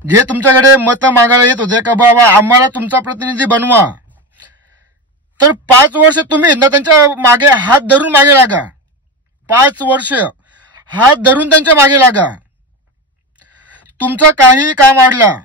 जे तुमच्याकडे मत मागायला येत होते का बाबा आम्हाला तुमचा प्रतिनिधी बनवा, तर 5 वर्ष तुम्ही ना त्यांच्या मागे हात धरून मागे लागा. 5 वर्ष हात धरून त्यांच्या मागे लागा. तुमचं काही काम अडला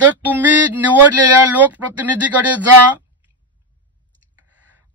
तर तुम्ही निवडलेल्या लोकप्रतिनिधीकडे जा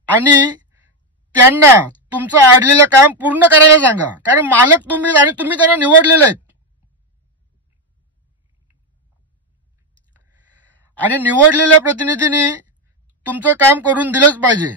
आणि त्यांना तुमचं अडलेलं काम पूर्ण करायला सांगा. कारण मालक तुम्ही आणि तुम्ही त्यांना निवडलेले आहेत आणि निवडलेल्या प्रतिनिधींनी तुमचं काम करून दिलंच पाहिजे.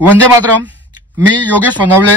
वंदे मातरम. मी योगेश सोनावले.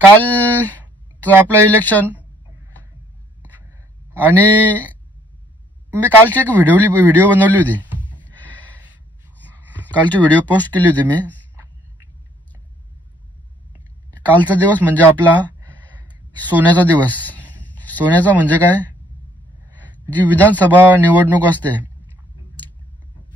कालचं आपलं इलेक्शन आणि मी कालची एक व्हिडिओ बनवली होती. कालची व्हिडिओ पोस्ट केली होती मी. कालचा दिवस म्हणजे आपला सोन्याचा दिवस. सोन्याचा म्हणजे काय, जी विधानसभा निवडणूक असते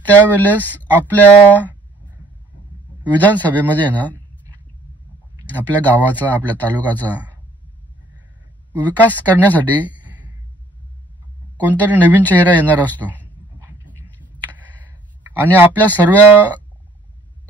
त्यावेळेस आपल्या विधानसभेमध्ये ना आपल्या गावाचा आपल्या तालुक्याचा विकास करण्यासाठी कोणतरी नवीन चेहरा येणार असतो आणि आपल्या सर्व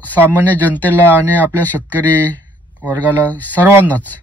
सामान्य जनतेला आणि आपल्या शेतकरी वर्गाला सर्वांनाच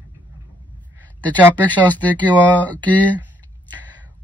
त्याची अपेक्षा असते की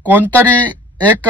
कोणतरी एक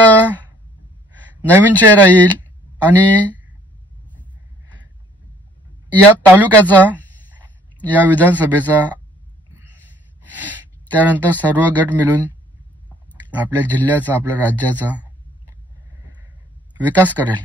नवीन चेहरा येईल आणि या तालुक्याचा, या विधानसभेचा, त्यानंतर सर्व गट मिळून आपल्या जिल्ह्याचा, आपल्या राज्याचा विकास करेल.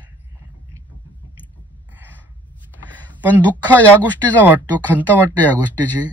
पण दुःख या गोष्टीचा वाटतो, खंत वाटते या गोष्टीची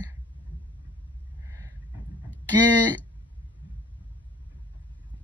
की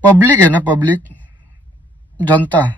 पब्लिक आहे ना, पब्लिक जनता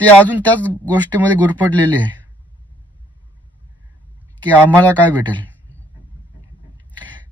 ती अजून त्याच गोष्टीमध्ये गुरफटलेली आहे की आम्हाला काय भेटेल.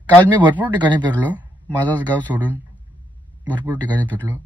काल मी भरपूर ठिकाणी फिरलो, माझाच गाव सोडून भरपूर ठिकाणी फिरलो.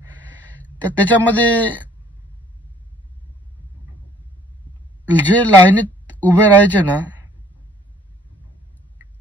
तर त्याच्यामध्ये जे लाईनीत उभे राहायचे ना,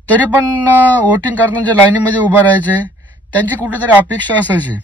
तरी पण वोटिंग करताना जे लाईनीमध्ये उभे राहायचे त्यांची कुठेतरी अपेक्षा असायची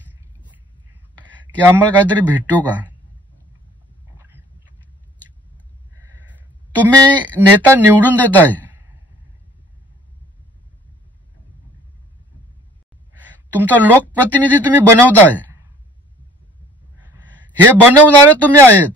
की आम्हाला काहीतरी भेटतो का. तुम्ही नेता निवडून देताय, तुमचा लोकप्रतिनिधी तुम्ही बनवताय, हे बनवणारे तुम्ही आहेत.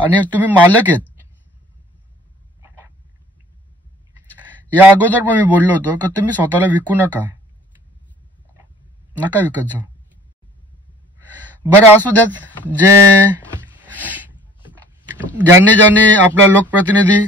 आणि तुम्ही मालक आहेत. या अगोदर पण मी बोललो होतो की तुम्ही स्वतःला विकू नका विकत जाऊ. बरं असू द्यात, ज्यांनी आपला लोकप्रतिनिधी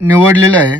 निवडलेला आहे.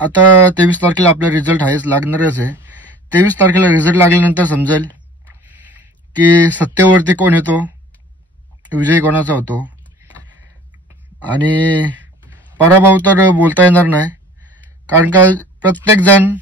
आता 23 तारखेला आपला रिझल्ट आहेच, लागणारच आहे. 23 तारखेला रिझल्ट लागल्यानंतर समजेल की सत्तेवरती कोण येतो, विजय कोणाचा होतो. आणि पराभव तर बोलता येणार नाही, कारण का प्रत्येक जण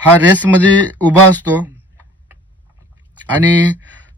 हा रेसमध्ये उभा असतो आणि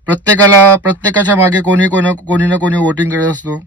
प्रत्येकाच्या मागे कोणी ना कोणी वोटिंग करत असतो.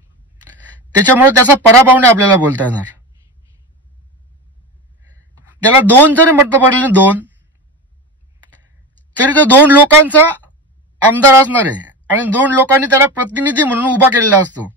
त्याच्यामुळे त्याचा पराभव नाही आपल्याला बोलता येणार. त्याला 2 जरी मतं पडले, 2 तरी तो 2 लोकांचा आमदार असणार आहे आणि 2 लोकांनी त्याला प्रतिनिधी म्हणून उभा केलेला असतो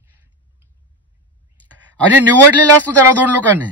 आणि निवडलेला असतो त्याला 2 लोकांनी.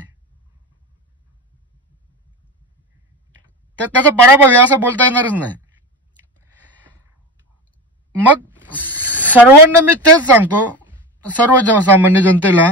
तर त्याचा पराभव आहे असं बोलता येणारच नाही. मग सर्वांना मी तेच सांगतो, सर्व सामान्य जनतेला,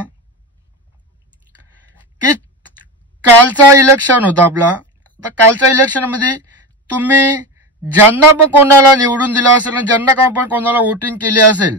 की कालचा इलेक्शन होता आपला. तर कालच्या इलेक्शनमध्ये तुम्ही ज्यांना पण कोणाला निवडून दिला असेल आणि ज्यांना पण कोणाला वोटिंग केली असेल,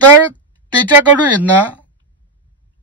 तर त्याच्याकडून आहेत ना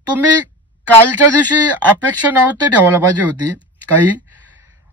तुम्ही कालच्या दिवशी अपेक्षा नव्हती ठेवायला पाहिजे होती काही.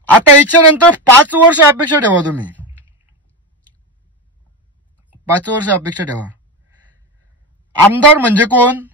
आता याच्यानंतर 5 वर्ष अपेक्षा ठेवा. तुम्ही 5 वर्ष अपेक्षा ठेवा. आमदार म्हणजे कोण,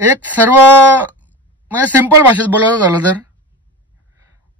एक सर्व म्हणजे सिंपल भाषेत बोलायचं झालं तर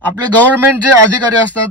आपले गव्हर्नमेंट जे अधिकारी असतात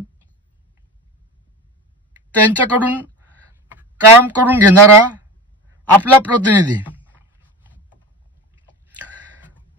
त्यांच्याकडून काम करून घेणारा आपला प्रतिनिधी.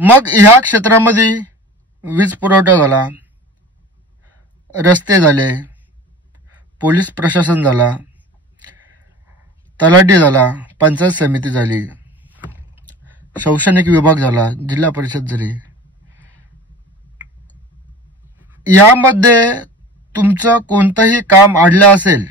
मग ह्या क्षेत्रामध्ये वीज पुरवठा झाला, रस्ते झाले, पोलीस प्रशासन झाला, तलाठी झाला, पंचायत समिती झाली, शैक्षणिक विभाग झाला, जिल्हा परिषद झाली. यामध्ये तुमचं कोणतंही काम अडलं असेल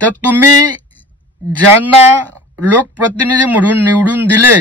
तर तुम्ही ज्यांना लोकप्रतिनिधी म्हणून निवडून दिले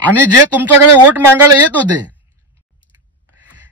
आणि जे तुमच्याकडे वोट मागायला येत होते,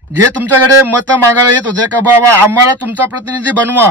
जे तुमच्याकडे मत मागायला येत होते का बाबा आम्हाला तुमचा प्रतिनिधी बनवा,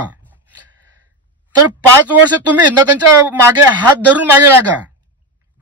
तर 5 वर्ष तुम्ही ना त्यांच्या मागे हात धरून मागे लागा.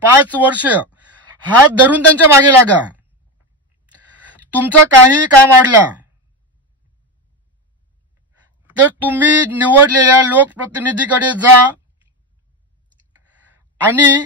5 वर्ष हात धरून त्यांच्या मागे लागा. तुमचं काही काम अडला तर तुम्ही निवडलेल्या लोकप्रतिनिधीकडे जा आणि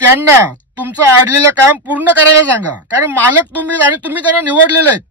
त्यांना तुमचं अडलेलं काम पूर्ण करायला सांगा. कारण मालक तुम्ही आणि तुम्ही त्यांना निवडलेले आहेत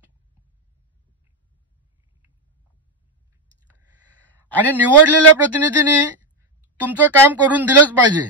आणि निवडलेल्या प्रतिनिधींनी तुमचं काम करून दिलंच पाहिजे.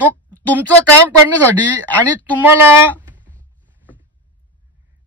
तो तुमचं काम करण्यासाठी आणि तुम्हाला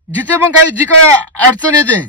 जिथे पण जी काही अडचण येते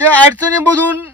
त्या अडचणीमधून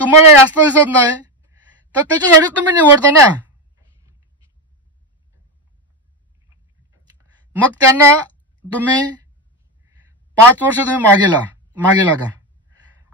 तुम्हाला रस्ता दिसत नाही तर त्याच्यासाठी तुम्ही निवडता ना. मग त्यांना तुम्ही 5 वर्ष तुम्ही मागे लागा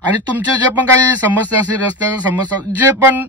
आणि तुमचे जे पण काही समस्या असतील, रस्त्याच्या समस्या जे पण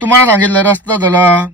तुम्हाला सांगितलं, रस्ता झाला,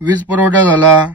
वीज पुरवठा झाला,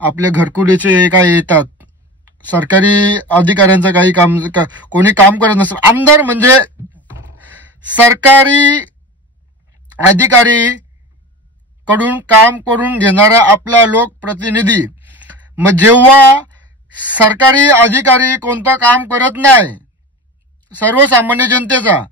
आपले घरकुलीचे काही येतात, सरकारी अधिकाऱ्यांचं काही काम कोणी काम करत नसेल, आमदार म्हणजे सरकारी अधिकारी कडून काम करून घेणारा आपला लोकप्रतिनिधी. मग जेव्हा सरकारी अधिकारी कोणतं काम करत नाही सर्वसामान्य जनतेचा,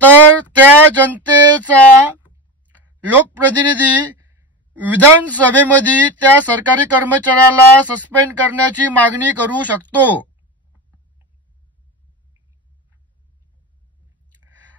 तर त्या जनतेचा लोकप्रतिनिधी विधानसभेमध्ये त्या सरकारी कर्मचाऱ्याला सस्पेंड करण्याची मागणी करू शकतो.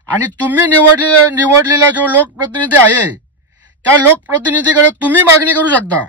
आणि तुम्ही निवडलेला जो लोकप्रतिनिधी आहे त्या लोकप्रतिनिधीकडे तुम्ही मागणी करू शकता.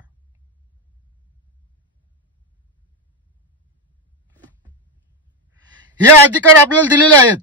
हे अधिकार आपल्याला दिलेले आहेत.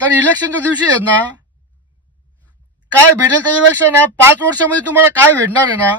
तर इलेक्शनच्या दिवशी आहेत ना, काय भेटेल त्याच्यापेक्षा ना 5 वर्षामध्ये तुम्हाला काय भेटणार आहे ना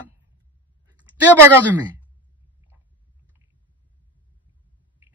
ते बघा तुम्ही.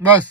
बस.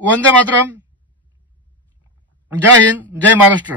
वंदे मातरम. जय हिंद, जय महाराष्ट्र.